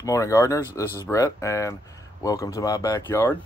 Good morning, gardeners. This is Brett, and welcome to my backyard.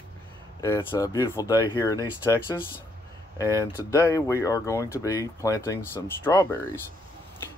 It's a beautiful day here in East Texas, and today we are going to be planting some strawberries.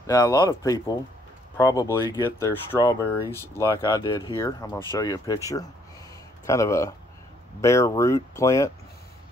Now, a lot of people probably get their strawberries like I did here. I'm going to show you a picture. Kind of a bare root plant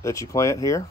that you plant here.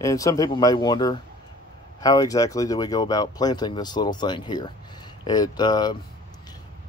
And some people may wonder, how exactly do we go about planting this little thing here? It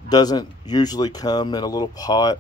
doesn't usually come in a little pot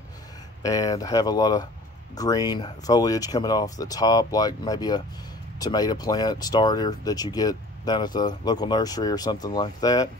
and have a lot of green foliage coming off the top, like maybe a tomato plant starter that you get down at the local nursery or something like that.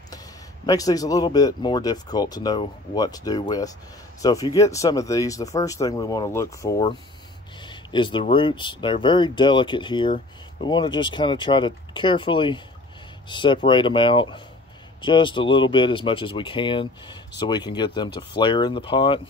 Makes these a little bit more difficult to know what to do with. So if you get some of these, the first thing we want to look for is the roots. They're very delicate here. We want to just kind of try to carefully separate them out just a little bit, as much as we can, so we can get them to flare in the pot.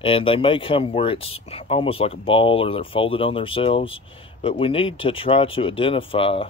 And they may come where it's almost like a ball, or they're folded on themselves, but we need to try to identify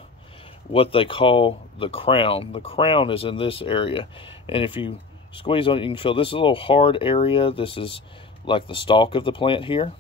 what they call the crown. The crown is in this area, and if you squeeze on it, you can feel this is a little hard area. This is like the stalk of the plant here.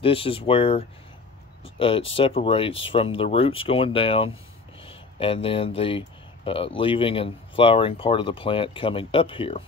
This is where it separates from the roots going down, and then the leaving and flowering part of the plant coming up here.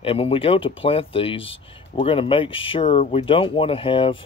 And when we go to plant these, we're going to make sure we don't want to have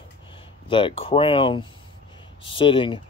that crown sitting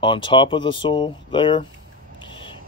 on top of the soil there,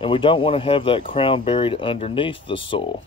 and we don't want to have that crown buried underneath the soil.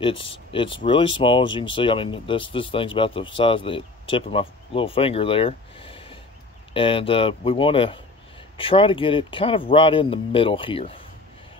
It's really small, as you can see. I mean, this thing's about the size of the tip of my little finger there, and we want to try to get it kind of right in the middle here.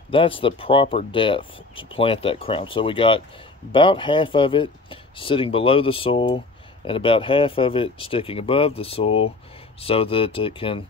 That's the proper depth to plant that crown. So we got about half of it sitting below the soil and about half of it sticking above the soil, so that it can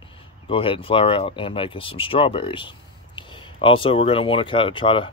go ahead and flower out and make us some strawberries. Also, we're going to want to kind of try to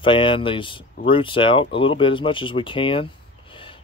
fan these roots out a little bit, as much as we can.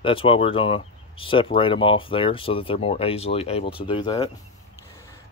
That's why we're going to separate them off there, so that they're more easily able to do that.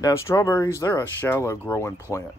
Now, strawberries, they're a shallow growing plant.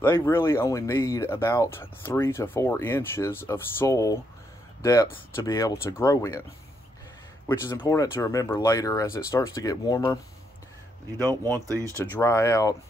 They really only need about 3 to 4 inches of soil depth to be able to grow in, which is important to remember later as it starts to get warmer. You don't want these to dry out,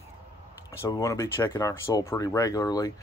so we want to be checking our soil pretty regularly,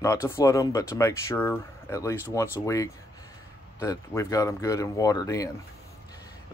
not to flood them, but to make sure at least once a week that we've got them good and watered in.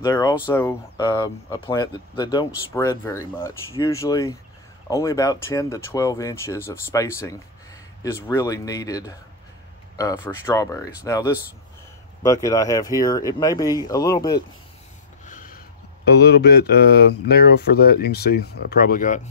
They're also a plant that don't spread very much. Usually only about 10 to 12 inches of spacing is really needed for strawberries. Now, this bucket I have here, it may be a little bit narrow for that. You can see I probably got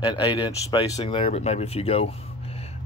an 8-inch spacing there, but maybe if you go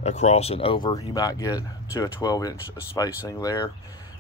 across and over, you might get to a 12-inch spacing there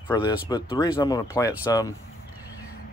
for this. But the reason I'm going to plant some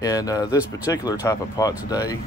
in this particular type of pot today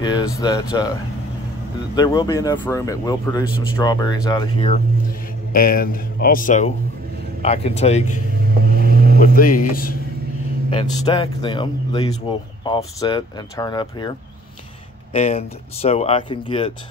is that there will be enough room. It will produce some strawberries out of here. And also, I can take with these and stack them. These will offset and turn up here. And so I can get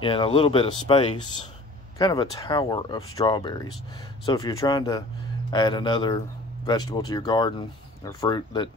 in a little bit of space, kind of a tower of strawberries. So if you're trying to add another vegetable to your garden or fruit that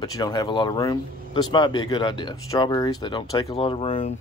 but you don't have a lot of room, this might be a good idea. Strawberries, they don't take a lot of room,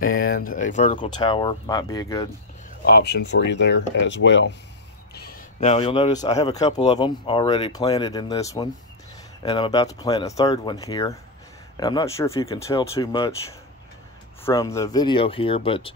and a vertical tower might be a good option for you there as well. Now, you'll notice I have a couple of them already planted in this one, and I'm about to plant a third one here. And I'm not sure if you can tell too much from the video here, but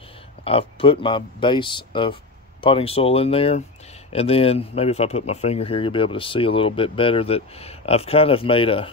I've put my base of potting soil in there, and then maybe if I put my finger here, you'll be able to see a little bit better that I've kind of made a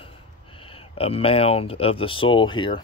mound of the soil here.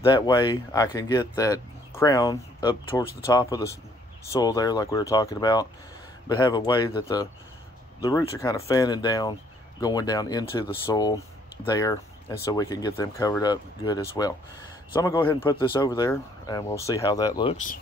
That way I can get that crown up towards the top of the soil there, like we were talking about, but have a way that the roots are kind of fanning down, going down into the soil there, and so we can get them covered up good as well. So I'm gonna go ahead and put this over there, and we'll see how that looks.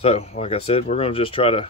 So, like I said, we're going to just try to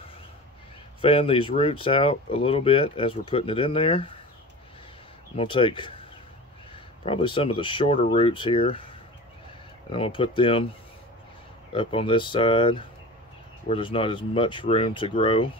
fan these roots out a little bit as we're putting it in there. I'm going to take probably some of the shorter roots here, and I'm going to put them up on this side where there's not as much room to grow.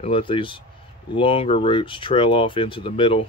and let these longer roots trail off into the middle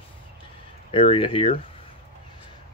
area here.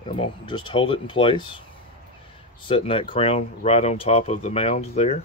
I'm going to just hold it in place, setting that crown right on top of the mound there.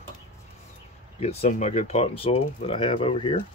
Get some of my good potting soil that I have over here.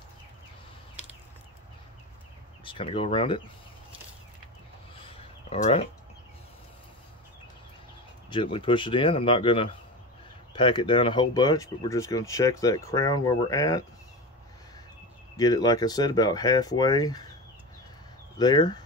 Just kind of go around it. All right. Gently push it in. I'm not going to pack it down a whole bunch, but we're just going to check that crown where we're at. Get it, like I said, about halfway there.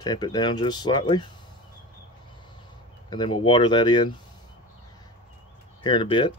Tamp it down just slightly. And then we'll water that in here in a bit.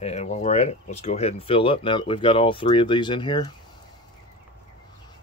And while we're at it, let's go ahead and fill up. Now that we've got all 3 of these in here,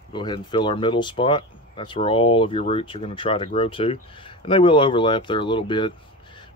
go ahead and fill our middle spot. That's where all of your roots are going to try to grow to. And they will overlap there a little bit,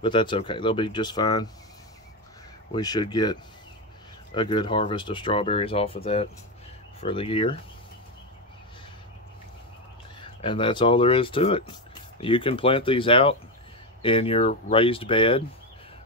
but that's okay. They'll be just fine. We should get a good harvest of strawberries off of that for the year. And that's all there is to it. You can plant these out in your raised bed.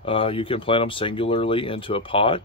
You can plant them singularly into a pot.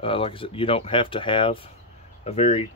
Like I said, you don't have to have a very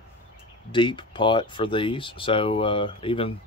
deep pot for these. So even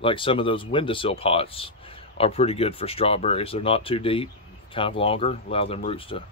like some of those windowsill pots are pretty good for strawberries. They're not too deep, kind of longer, allow them roots to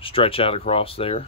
stretch out across there.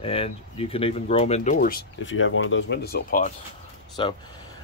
And you can even grow them indoors if you have one of those windowsill pots. So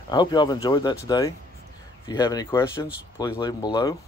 I hope y'all have enjoyed that today. If you have any questions, please leave them below.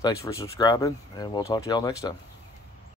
Thanks for subscribing, and we'll talk to y'all next time.